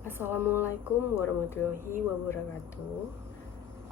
Assalamualaikum warahmatullahi wabarakatuh.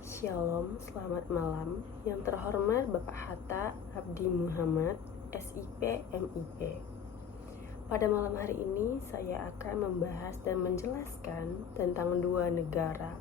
Shalom, selamat malam. Yang terhormat Bapak Hatta Abdi Muhammad, SIP, MIP. Pada malam hari ini saya akan membahas dan menjelaskan tentang dua negara,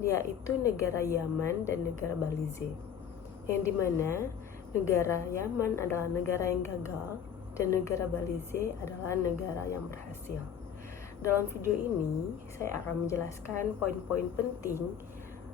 yaitu negara Yaman dan negara Belize. Yang dimana negara Yaman adalah negara yang gagal dan negara Belize adalah negara yang berhasil. Dalam video ini, saya akan menjelaskan poin-poin penting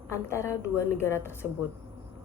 antara dua negara tersebut.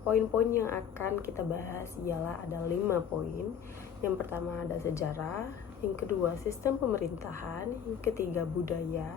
Poin-poin yang akan kita bahas ialah ada 5 poin. Yang pertama ada sejarah, yang kedua sistem pemerintahan, yang ketiga budaya,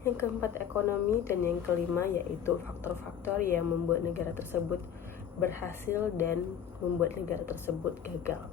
yang keempat ekonomi, dan yang kelima yaitu faktor-faktor yang membuat negara tersebut berhasil dan membuat negara tersebut gagal.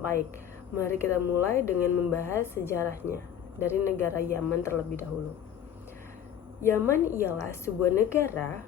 Baik, mari kita mulai dengan membahas sejarahnya. Dari negara Yaman terlebih dahulu. Yaman ialah sebuah negara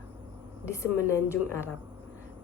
di semenanjung Arab,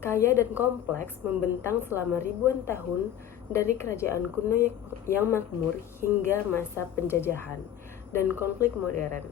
kaya dan kompleks, membentang selama ribuan tahun dari kerajaan kuno yang makmur hingga masa penjajahan dan konflik modern.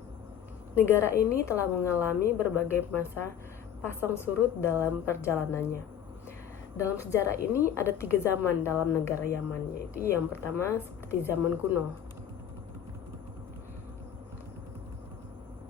Negara ini telah mengalami berbagai masa pasang surut dalam perjalanannya. Dalam sejarah ini ada 3 zaman dalam negara Yaman, yaitu yang pertama seperti zaman kuno.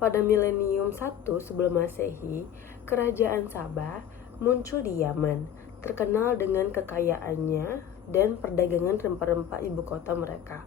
Pada milenium 1 sebelum Masehi, kerajaan Sabah muncul di Yaman, terkenal dengan kekayaannya dan perdagangan rempah-rempah ibu kota mereka,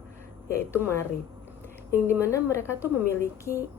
yaitu Marib, yang dimana mereka tuh memiliki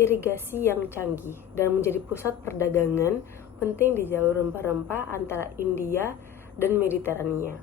irigasi yang canggih dan menjadi pusat perdagangan penting di jalur rempah-rempah antara India dan Mediterania.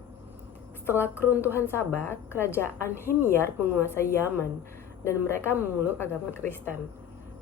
Setelah keruntuhan Sabah, kerajaan Himyar menguasai Yaman dan mereka memeluk agama Kristen.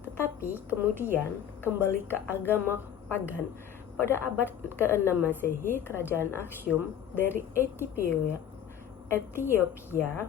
Tetapi kemudian kembali ke agama pagan. Pada abad ke-6 Masehi, kerajaan Aksum dari Ethiopia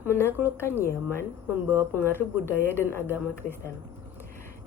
menaklukkan Yaman, membawa pengaruh budaya dan agama Kristen.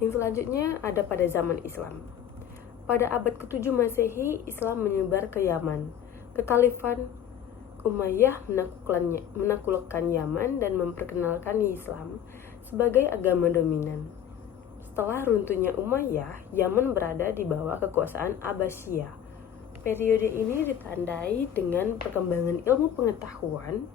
Yang selanjutnya ada pada zaman Islam. Pada abad ke-7 Masehi, Islam menyebar ke Yaman. Kekhalifan Umayyah menaklukkan Yaman dan memperkenalkan Islam sebagai agama dominan. Setelah runtuhnya Umayyah, Yaman berada di bawah kekuasaan Abbasiyah. Periode ini ditandai dengan perkembangan ilmu pengetahuan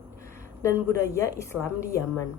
dan budaya Islam di Yaman.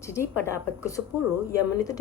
Jadi pada abad ke-10, Yaman itu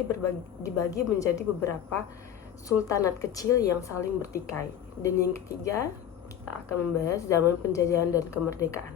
dibagi menjadi beberapa sultanat kecil yang saling bertikai. Dan yang ketiga, kita akan membahas zaman penjajahan dan kemerdekaan.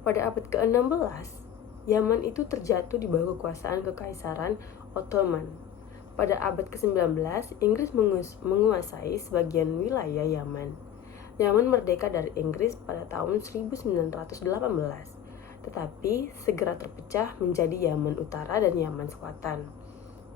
Pada abad ke-16, Yaman itu terjatuh di bawah kekuasaan Kekaisaran Ottoman. Pada abad ke-19, Inggris menguasai sebagian wilayah Yaman. Yaman merdeka dari Inggris pada tahun 1918, tetapi segera terpecah menjadi Yaman Utara dan Yaman Selatan.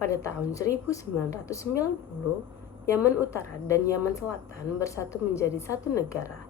Pada tahun 1990, Yaman Utara dan Yaman Selatan bersatu menjadi satu negara,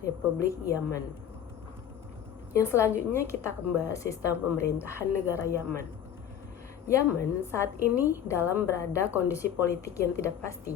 Republik Yaman. Yang selanjutnya kita akan membahas sistem pemerintahan negara Yaman. Yaman saat ini dalam berada kondisi politik yang tidak pasti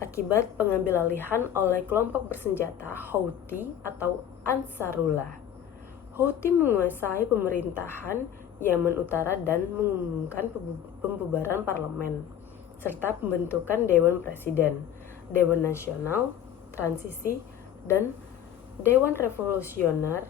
akibat pengambil alihan oleh kelompok bersenjata Houthi atau Ansarullah. Houthi menguasai pemerintahan Yaman Utara dan mengumumkan pembubaran parlemen serta pembentukan Dewan Presiden, Dewan Nasional, Transisi, dan Dewan Revolusioner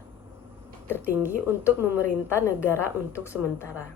tertinggi untuk memerintah negara untuk sementara.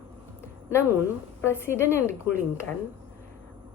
Namun, presiden yang digulingkan,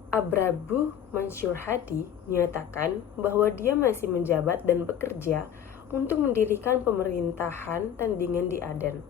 Abrabu Mansur Hadi, menyatakan bahwa dia masih menjabat dan bekerja untuk mendirikan pemerintahan tandingan di Aden.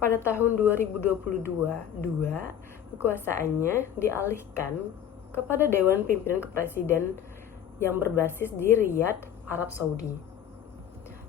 Pada tahun 2022, kekuasaannya dialihkan kepada Dewan Pimpinan Kepresiden yang berbasis di Riyadh, Arab Saudi.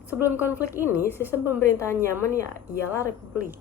Sebelum konflik ini, sistem pemerintahan Yaman ialah republik,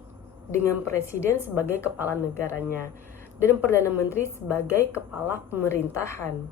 dengan presiden sebagai kepala negaranya dan perdana menteri sebagai kepala pemerintahan.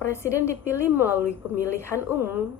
Presiden dipilih melalui pemilihan umum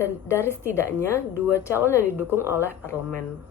dan dari setidaknya 2 calon yang didukung oleh parlemen.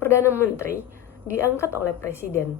Perdana menteri diangkat oleh presiden.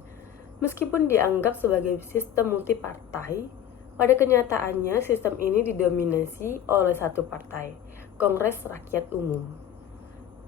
Meskipun dianggap sebagai sistem multipartai, pada kenyataannya sistem ini didominasi oleh satu partai, Kongres Rakyat Umum.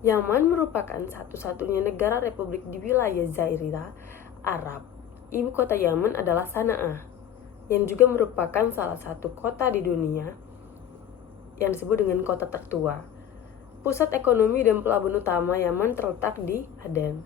Yaman merupakan satu-satunya negara republik di wilayah Zaire Arab. Ibu kota Yaman adalah Sana'ah, yang juga merupakan salah satu kota di dunia yang disebut dengan kota tertua. Pusat ekonomi dan pelabuhan utama Yaman terletak di Aden.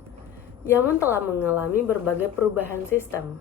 Yaman telah mengalami berbagai perubahan sistem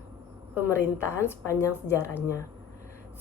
pemerintahan sepanjang sejarahnya.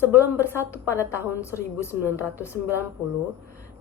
Sebelum bersatu pada tahun 1990,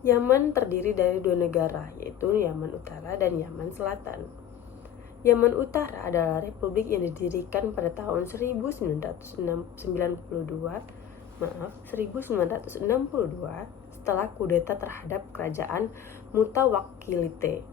Yaman terdiri dari dua negara, yaitu Yaman Utara dan Yaman Selatan. Yaman Utara adalah republik yang didirikan pada tahun 1962 setelah kudeta terhadap kerajaan Mutawakkilite.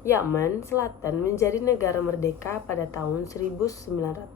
Yaman Selatan menjadi negara merdeka pada tahun 1967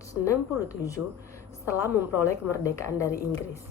setelah memperoleh kemerdekaan dari Inggris.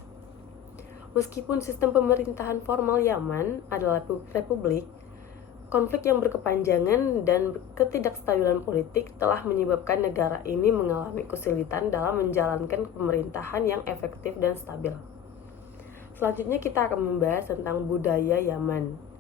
Meskipun sistem pemerintahan formal Yaman adalah republik, konflik yang berkepanjangan dan ketidakstabilan politik telah menyebabkan negara ini mengalami kesulitan dalam menjalankan pemerintahan yang efektif dan stabil. Selanjutnya kita akan membahas tentang budaya Yaman.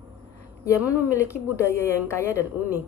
Yaman memiliki budaya yang kaya dan unik,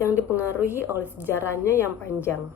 yang dipengaruhi oleh sejarahnya yang panjang.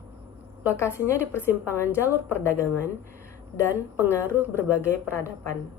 Lokasinya di persimpangan jalur perdagangan dan pengaruh berbagai peradaban.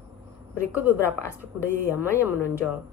Berikut beberapa aspek budaya Yaman yang menonjol.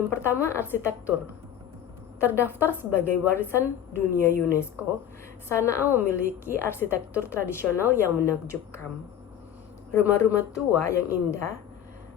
Yang pertama, arsitektur. Terdaftar sebagai warisan dunia UNESCO, Sanaa memiliki arsitektur tradisional yang menakjubkan. Rumah-rumah tua yang indah,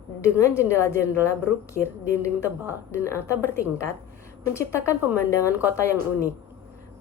dengan jendela-jendela berukir, dinding tebal, dan atap bertingkat, menciptakan pemandangan kota yang unik.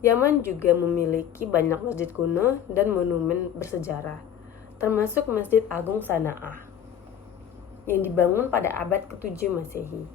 Yaman juga memiliki banyak masjid kuno dan monumen bersejarah, termasuk Masjid Agung Sanaa, yang dibangun pada abad ke-7 Masehi.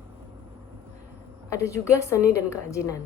Ada juga seni dan kerajinan.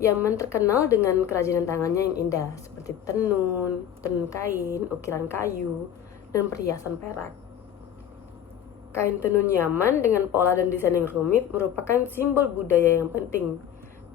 Yaman terkenal dengan kerajinan tangannya yang indah, seperti tenun kain, ukiran kayu, dan perhiasan perak. Kain tenun Yaman dengan pola dan desain yang rumit merupakan simbol budaya yang penting.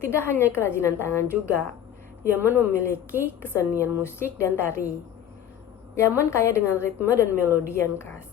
Tidak hanya kerajinan tangan juga, Yaman memiliki kesenian musik dan tari. Yaman kaya dengan ritme dan melodi yang khas.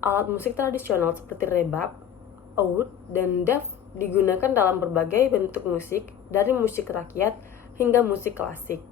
Alat musik tradisional seperti rebab, oud, dan daf digunakan dalam berbagai bentuk musik, dari musik rakyat hingga musik klasik.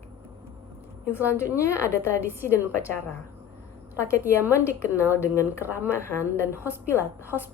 Yang selanjutnya ada tradisi dan upacara. Rakyat Yaman dikenal dengan keramahan dan hospitalitas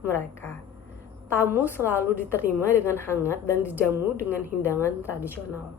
mereka. Tamu selalu diterima dengan hangat dan dijamu dengan hidangan tradisional.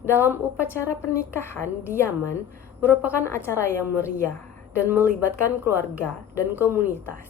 Dalam upacara pernikahan di Yaman merupakan acara yang meriah dan melibatkan keluarga dan komunitas.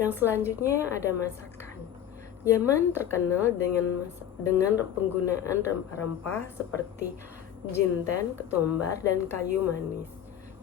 Yang selanjutnya ada masakan. Yaman terkenal dengan penggunaan rempah-rempah seperti jinten, ketumbar, dan kayu manis.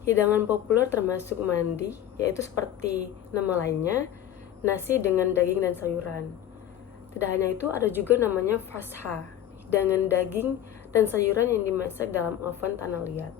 Hidangan populer termasuk mandi, yaitu seperti nama lainnya, nasi dengan daging dan sayuran. Tidak hanya itu, ada juga namanya fasha, hidangan daging dan sayuran yang dimasak dalam oven tanah liat.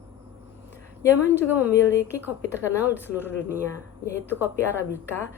Yaman juga memiliki kopi terkenal di seluruh dunia, yaitu kopi Arabica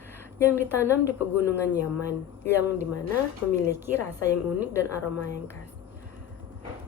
yang ditanam di pegunungan Yaman, yang dimana memiliki rasa yang unik dan aroma yang khas.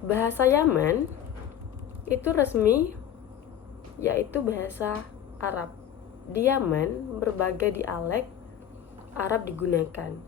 Bahasa Yaman itu resmi, yaitu bahasa Arab. Di Yaman, berbagai dialek Arab digunakan,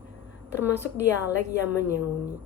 termasuk dialek Yaman yang unik.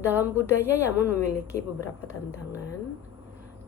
Dalam budaya Yaman memiliki beberapa tantangan,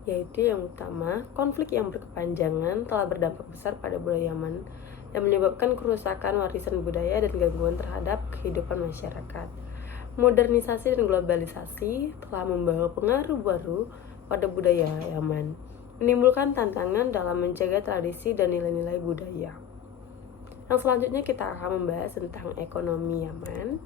yaitu yang utama, konflik yang berkepanjangan telah berdampak besar pada budaya Yaman yang menyebabkan kerusakan warisan budaya dan gangguan terhadap kehidupan masyarakat. Modernisasi dan globalisasi telah membawa pengaruh baru pada budaya Yaman, menimbulkan tantangan dalam menjaga tradisi dan nilai-nilai budaya. Yang selanjutnya kita akan membahas tentang ekonomi Yaman.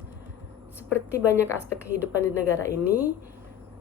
Seperti banyak aspek kehidupan di negara ini,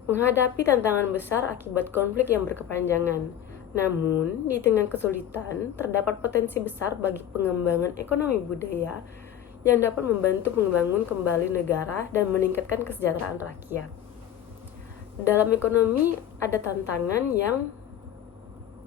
menghadapi tantangan besar akibat konflik yang berkepanjangan. Namun, di tengah kesulitan, terdapat potensi besar bagi pengembangan ekonomi budaya yang dapat membantu membangun kembali negara dan meningkatkan kesejahteraan rakyat. Dalam ekonomi, ada tantangan yang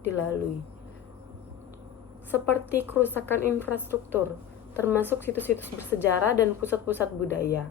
dilalui, seperti kerusakan infrastruktur, termasuk situs-situs bersejarah dan pusat-pusat budaya.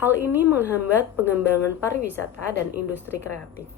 Hal ini menghambat pengembangan pariwisata dan industri kreatif.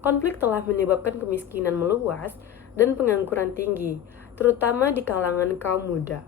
Konflik telah menyebabkan kemiskinan meluas dan pengangguran tinggi, terutama di kalangan kaum muda.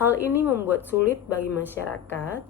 Hal ini membuat sulit bagi masyarakat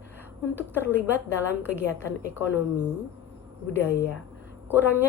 untuk terlibat dalam kegiatan ekonomi, budaya. Kurangnya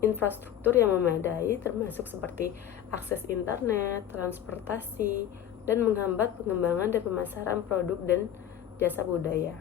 infrastruktur yang memadai termasuk seperti akses internet, transportasi, dan menghambat pengembangan dan pemasaran produk dan jasa budaya.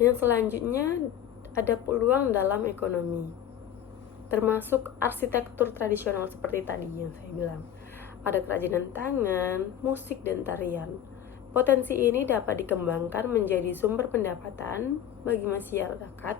Yang selanjutnya ada peluang dalam ekonomi, termasuk arsitektur tradisional seperti tadi yang saya bilang. Ada kerajinan tangan, musik, dan tarian. Potensi ini dapat dikembangkan menjadi sumber pendapatan bagi masyarakat.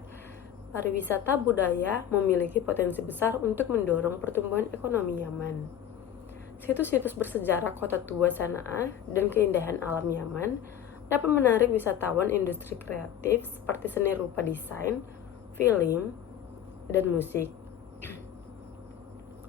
Pariwisata budaya memiliki potensi besar untuk mendorong pertumbuhan ekonomi Yaman. Situs-situs bersejarah kota tua Sanaa dan keindahan alam Yaman dapat menarik wisatawan industri kreatif seperti seni rupa desain, film, dan musik.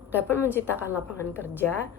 Dapat menciptakan lapangan kerja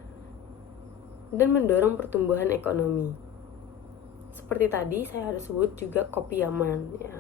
dan mendorong pertumbuhan ekonomi. Seperti tadi saya ada sebut juga kopi Yaman ya.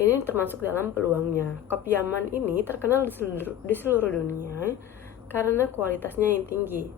Ini termasuk dalam peluangnya. Kopi Yaman ini terkenal di seluruh dunia karena kualitasnya yang tinggi.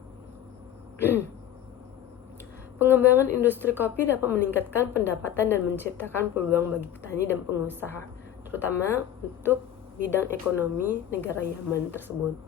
Pengembangan industri kopi dapat meningkatkan pendapatan dan menciptakan peluang bagi petani dan pengusaha, terutama untuk bidang ekonomi negara Yaman tersebut.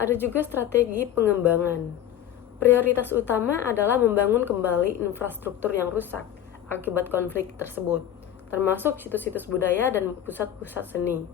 Ada juga strategi pengembangan. Prioritas utama adalah membangun kembali infrastruktur yang rusak akibat konflik tersebut, termasuk situs-situs budaya dan pusat-pusat seni.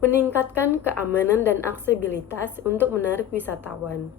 Meningkatkan keamanan dan aksesibilitas untuk menarik wisatawan.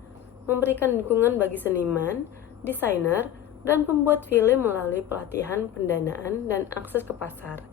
Memberikan dukungan bagi seniman, desainer, dan pembuat film melalui pelatihan, pendanaan, dan akses ke pasar.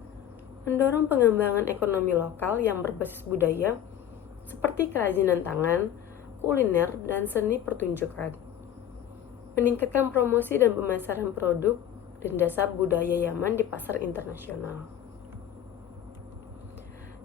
Mendorong pengembangan ekonomi lokal yang berbasis budaya seperti kerajinan tangan, kuliner, dan seni pertunjukan. Meningkatkan promosi dan pemasaran produk dan dasar budaya Yaman di pasar internasional.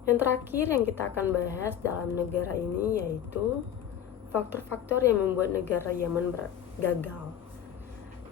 Yang terakhir yang kita akan bahas dalam negara ini yaitu faktor-faktor yang membuat negara Yaman gagal.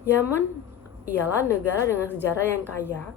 Yaman ialah negara dengan sejarah yang kaya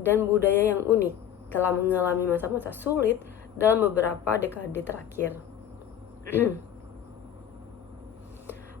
dan budaya yang unik, telah mengalami masa-masa sulit dalam beberapa dekade terakhir.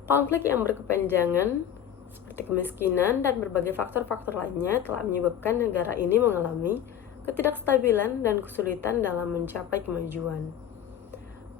Konflik yang berkepanjangan seperti kemiskinan dan berbagai faktor-faktor lainnya telah menyebabkan negara ini mengalami ketidakstabilan dan kesulitan dalam mencapai kemajuan.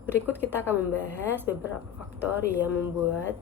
Berikut kita akan membahas beberapa faktor yang membuat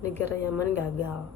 negara Yaman gagal,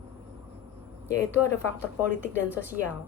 yaitu ada faktor politik dan sosial.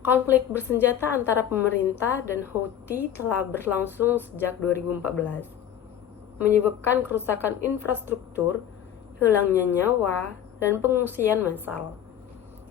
Konflik bersenjata antara pemerintah dan Houthi telah berlangsung sejak 2014, menyebabkan kerusakan infrastruktur, hilangnya nyawa, dan pengungsian massal.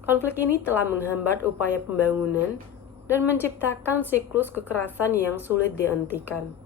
Konflik ini telah menghambat upaya pembangunan dan menciptakan siklus kekerasan yang sulit dihentikan.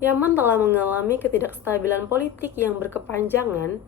Yaman telah mengalami ketidakstabilan politik yang berkepanjangan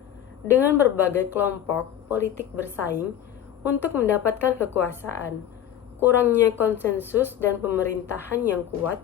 dengan berbagai kelompok politik bersaing untuk mendapatkan kekuasaan. Kurangnya konsensus dan pemerintahan yang kuat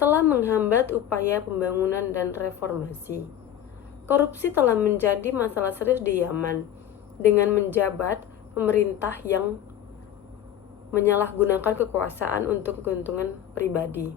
telah menghambat upaya pembangunan dan reformasi. Korupsi telah menjadi masalah serius di Yaman dengan menjabat pemerintah yang menyalahgunakan kekuasaan untuk keuntungan pribadi.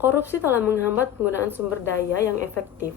Korupsi telah menghambat penggunaan sumber daya yang efektif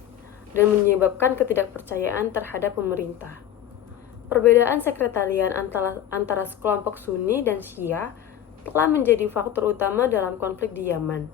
dan menyebabkan ketidakpercayaan terhadap pemerintah. Perbedaan sekretariat antara sekelompok Sunni dan Syiah telah menjadi faktor utama dalam konflik di Yaman.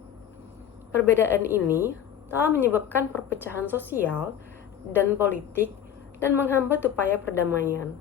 Perbedaan ini telah menyebabkan perpecahan sosial dan politik dan menghambat upaya perdamaian.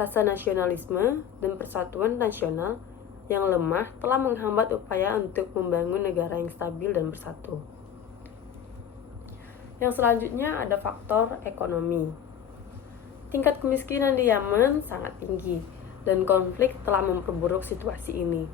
Rasa nasionalisme dan persatuan nasional yang lemah telah menghambat upaya untuk membangun negara yang stabil dan bersatu. Yang selanjutnya ada faktor ekonomi. Tingkat kemiskinan di Yaman sangat tinggi dan konflik telah memperburuk situasi ini.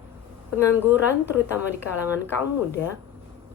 Pengangguran, terutama di kalangan kaum muda,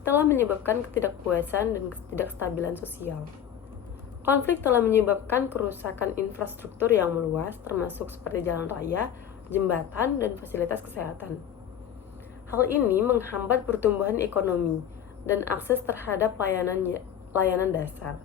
telah menyebabkan ketidakpuasan dan ketidakstabilan sosial. Konflik telah menyebabkan kerusakan infrastruktur yang meluas, termasuk seperti jalan raya, jembatan, dan fasilitas kesehatan. Hal ini menghambat pertumbuhan ekonomi dan akses terhadap layanan dasar.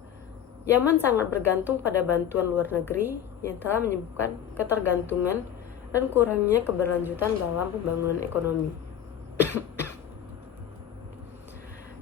Yaman sangat bergantung pada bantuan luar negeri yang telah menyebabkan ketergantungan dan kurangnya keberlanjutan dalam pembangunan ekonomi.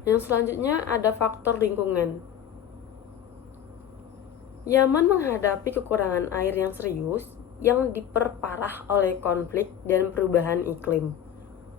Yang selanjutnya ada faktor lingkungan. Yaman menghadapi kekurangan air yang serius yang diperparah oleh konflik dan perubahan iklim.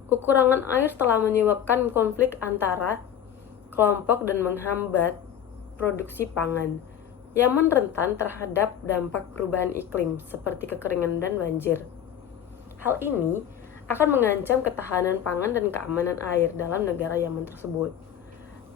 Kekurangan air telah menyebabkan konflik antara kelompok dan menghambat produksi pangan. Yaman rentan terhadap dampak perubahan iklim seperti kekeringan dan banjir. Hal ini akan mengancam ketahanan pangan dan keamanan air dalam negara Yaman tersebut.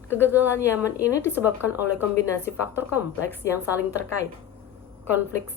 Kegagalan Yaman ini disebabkan oleh kombinasi faktor kompleks yang saling terkait. Konflik,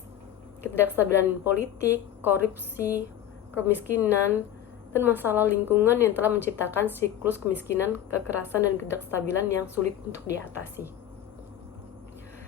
ketidakstabilan politik, korupsi, kemiskinan, dan masalah lingkungan yang telah menciptakan siklus kemiskinan, kekerasan, dan ketidakstabilan yang sulit untuk diatasi.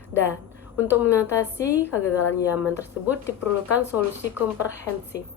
Dan untuk mengatasi kegagalan Yaman tersebut diperlukan solusi komprehensif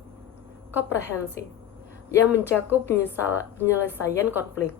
yang mencakup penyelesaian konflik,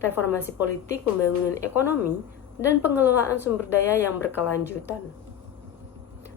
reformasi politik, pembangunan ekonomi, dan pengelolaan sumber daya yang berkelanjutan.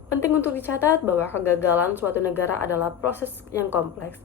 Penting untuk dicatat bahwa kegagalan suatu negara adalah proses yang kompleks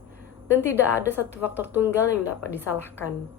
dan tidak ada satu faktor tunggal yang dapat disalahkan.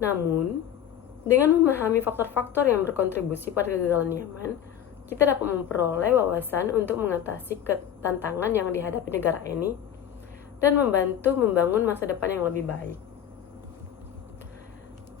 Namun, dengan memahami faktor-faktor yang berkontribusi pada kegagalan Yaman, kita dapat memperoleh wawasan untuk mengatasi tantangan yang dihadapi negara ini dan membantu membangun masa depan yang lebih baik.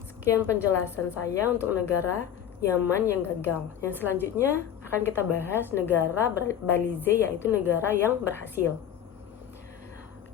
Sekian penjelasan saya untuk negara Yaman yang gagal. Yang selanjutnya akan kita bahas negara Belize, yaitu negara yang berhasil.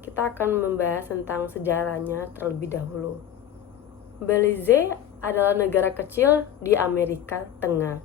Kita akan membahas tentang sejarahnya terlebih dahulu. Belize adalah negara kecil di Amerika Tengah,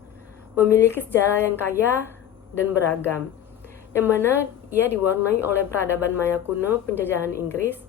memiliki sejarah yang kaya dan beragam, yang mana ia diwarnai oleh peradaban Maya kuno, penjajahan Inggris,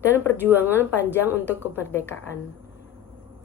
dan perjuangan panjang untuk kemerdekaan.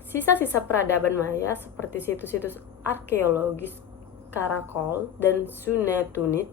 Sisa-sisa peradaban Maya seperti situs-situs arkeologis Karakol dan Sunatunit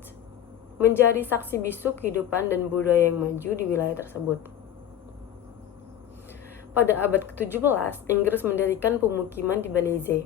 menjadi saksi bisu kehidupan dan budaya yang maju di wilayah tersebut. Pada abad ke-17, Inggris mendirikan pemukiman di Belize.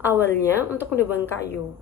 Awalnya untuk menebang kayu.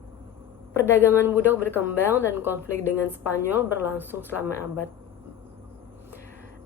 Perdagangan budak berkembang dan konflik dengan Spanyol berlangsung selama abad.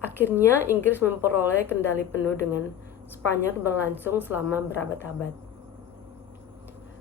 Akhirnya Inggris memperoleh kendali penuh dengan Spanyol berlangsung selama berabad-abad.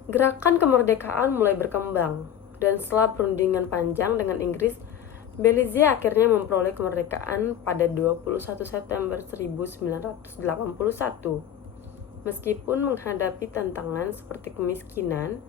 Gerakan kemerdekaan mulai berkembang. Dan setelah perundingan panjang dengan Inggris, Belize akhirnya memperoleh kemerdekaan pada 21 September 1981. Meskipun menghadapi tantangan seperti kemiskinan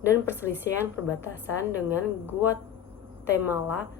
dan perselisihan perbatasan dengan Guatemala,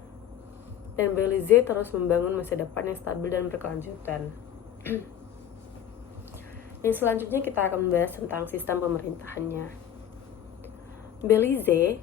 dan Belize terus membangun masa depan yang stabil dan berkelanjutan. Yang selanjutnya kita akan membahas tentang sistem pemerintahannya. Belize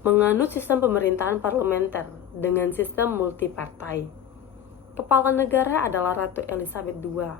menganut sistem pemerintahan parlementer dengan sistem multipartai. Kepala negara adalah Ratu Elizabeth II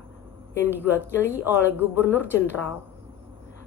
yang diwakili oleh Gubernur Jenderal.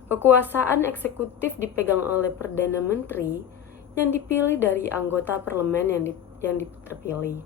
Kekuasaan eksekutif dipegang oleh Perdana Menteri yang dipilih dari anggota parlemen yang terpilih.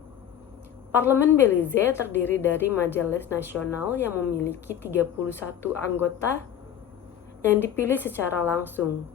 Parlemen Belize terdiri dari Majelis Nasional yang memiliki 31 anggota yang dipilih secara langsung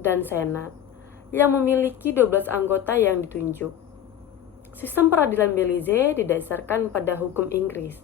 dan Senat yang memiliki 12 anggota yang ditunjuk. Sistem peradilan Belize didasarkan pada hukum Inggris.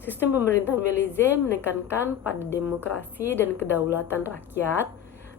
Sistem pemerintahan Belize menekankan pada demokrasi dan kedaulatan rakyat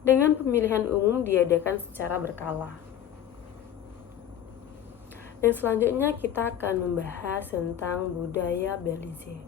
dengan pemilihan umum diadakan secara berkala. Yang selanjutnya kita akan membahas tentang budaya Belize.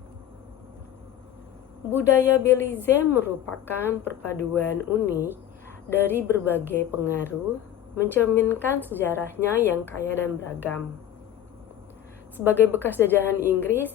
Budaya Belize merupakan perpaduan unik dari berbagai pengaruh, mencerminkan sejarahnya yang kaya dan beragam. Sebagai bekas jajahan Inggris,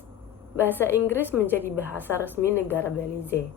bahasa Inggris menjadi bahasa resmi negara Belize.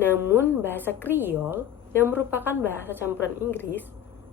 Namun, bahasa Kriol yang merupakan bahasa campuran Inggris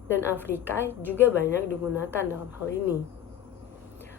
dan Afrika juga banyak digunakan dalam hal ini.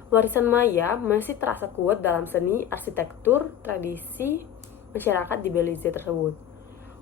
Warisan Maya masih terasa kuat dalam seni, arsitektur, tradisi masyarakat di Belize tersebut.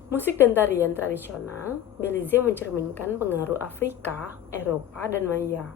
Musik dan tarian tradisional Belize mencerminkan pengaruh Afrika, Eropa, dan Maya.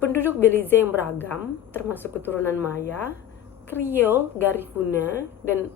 Penduduk Belize yang beragam, termasuk keturunan Maya, Kriol, Garifuna, dan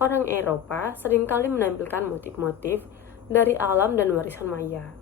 orang Eropa, seringkali menampilkan motif-motif dari alam dan warisan Maya.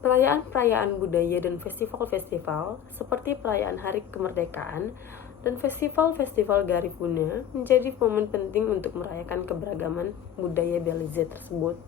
Perayaan-perayaan budaya dan festival-festival seperti perayaan Hari Kemerdekaan dan festival-festival Garifuna menjadi momen penting untuk merayakan keberagaman budaya Belize tersebut.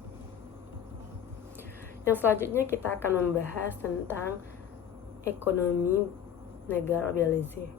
Yang selanjutnya kita akan membahas tentang ekonomi negara Belize.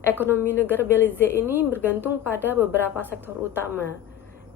Ekonomi negara Belize ini bergantung pada beberapa sektor utama,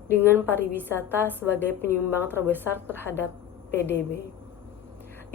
dengan pariwisata sebagai penyumbang terbesar terhadap PDB.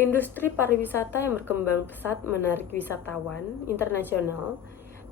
Industri pariwisata yang berkembang pesat menarik wisatawan internasional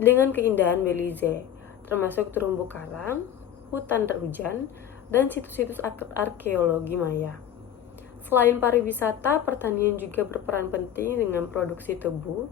dengan keindahan Belize, termasuk terumbu karang, hutan terhujan, dan situs-situs arkeologi Maya. Selain pariwisata, pertanian juga berperan penting dengan produksi tebu,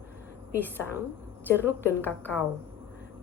pisang, jeruk, dan kakao.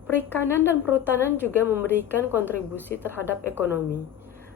Perikanan dan perhutanan juga memberikan kontribusi terhadap ekonomi.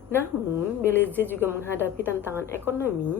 Namun, Belize juga menghadapi tantangan ekonomi,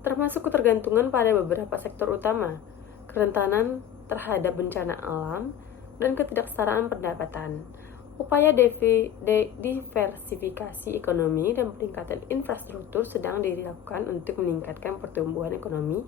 termasuk ketergantungan pada beberapa sektor utama, kerentanan terhadap bencana alam, dan ketidaksetaraan pendapatan. Upaya diversifikasi ekonomi dan peningkatan infrastruktur sedang dilakukan untuk meningkatkan pertumbuhan ekonomi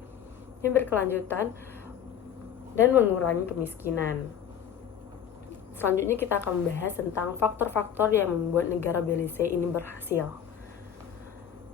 yang berkelanjutan dan mengurangi kemiskinan. Selanjutnya kita akan membahas tentang faktor-faktor yang membuat negara Belize ini berhasil.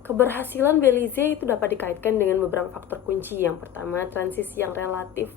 Keberhasilan Belize itu dapat dikaitkan dengan beberapa faktor kunci. Yang pertama, transisi yang relatif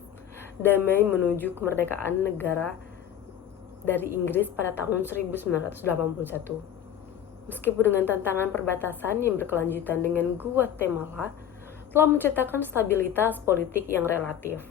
damai menuju kemerdekaan negara dari Inggris pada tahun 1981. Meskipun dengan tantangan perbatasan yang berkelanjutan dengan Guatemala telah menciptakan stabilitas politik yang relatif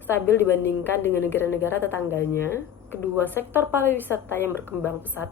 stabil dibandingkan dengan negara-negara tetangganya, kedua sektor pariwisata yang berkembang pesat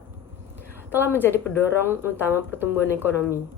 telah menjadi pendorong utama pertumbuhan ekonomi,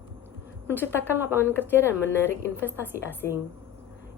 menciptakan lapangan kerja dan menarik investasi asing.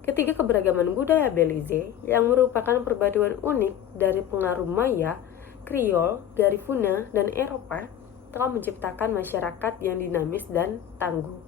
Ketiga, keberagaman budaya Belize yang merupakan perpaduan unik dari pengaruh Maya, Kriol, Garifuna, dan Eropa telah menciptakan masyarakat yang dinamis dan tangguh.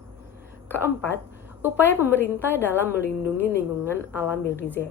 Keempat, upaya pemerintah dalam melindungi lingkungan alam Belize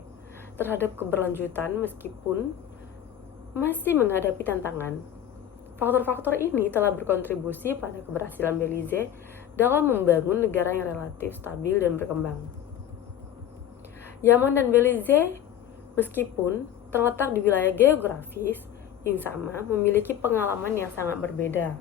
terhadap keberlanjutan meskipun masih menghadapi tantangan. Faktor-faktor ini telah berkontribusi pada keberhasilan Belize dalam membangun negara yang relatif stabil dan berkembang. Yaman dan Belize, meskipun terletak di wilayah geografis yang sama, memiliki pengalaman yang sangat berbeda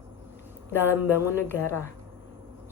dalam membangun negara.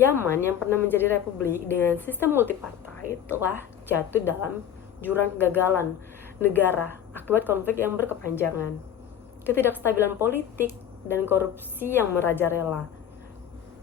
Yaman yang pernah menjadi republik dengan sistem multipartai telah jatuh dalam jurang kegagalan negara akibat konflik yang berkepanjangan, ketidakstabilan politik, dan korupsi yang merajalela.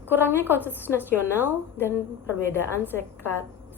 Kurangnya konsensus nasional dan perbedaan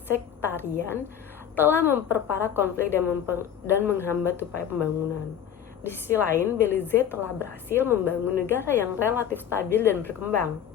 sektarian telah memperparah konflik dan menghambat upaya pembangunan. Di sisi lain, Belize telah berhasil membangun negara yang relatif stabil dan berkembang,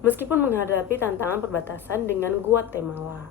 meskipun menghadapi tantangan perbatasan dengan Guatemala.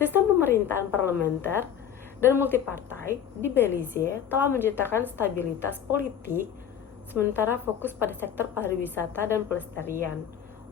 Sistem pemerintahan parlementer dan multipartai di Belize telah menciptakan stabilitas politik, sementara fokus pada sektor pariwisata dan pelestarian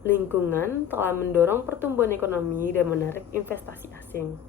lingkungan telah mendorong pertumbuhan ekonomi dan menarik investasi asing.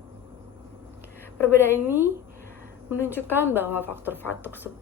Perbedaan ini menunjukkan bahwa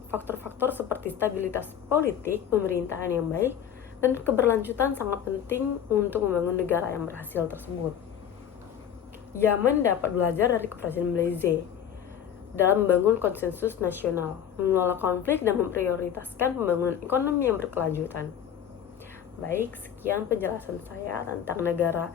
faktor-faktor seperti stabilitas politik, pemerintahan yang baik, dan keberlanjutan sangat penting untuk membangun negara yang berhasil tersebut. Yaman dapat belajar dari keberhasilan Belize dalam membangun konsensus nasional, mengelola konflik, dan memprioritaskan pembangunan ekonomi yang berkelanjutan. Baik, sekian penjelasan saya tentang negara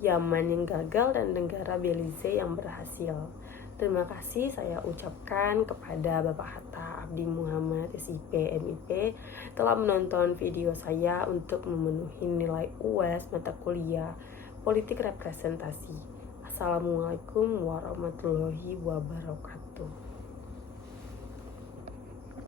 Yaman yang gagal dan negara Belize yang berhasil. Terima kasih saya ucapkan kepada Bapak Hatta Abdi Muhammad SIP MIP telah menonton video saya untuk memenuhi nilai UAS mata kuliah Politik Representasi. Assalamualaikum warahmatullahi wabarakatuh.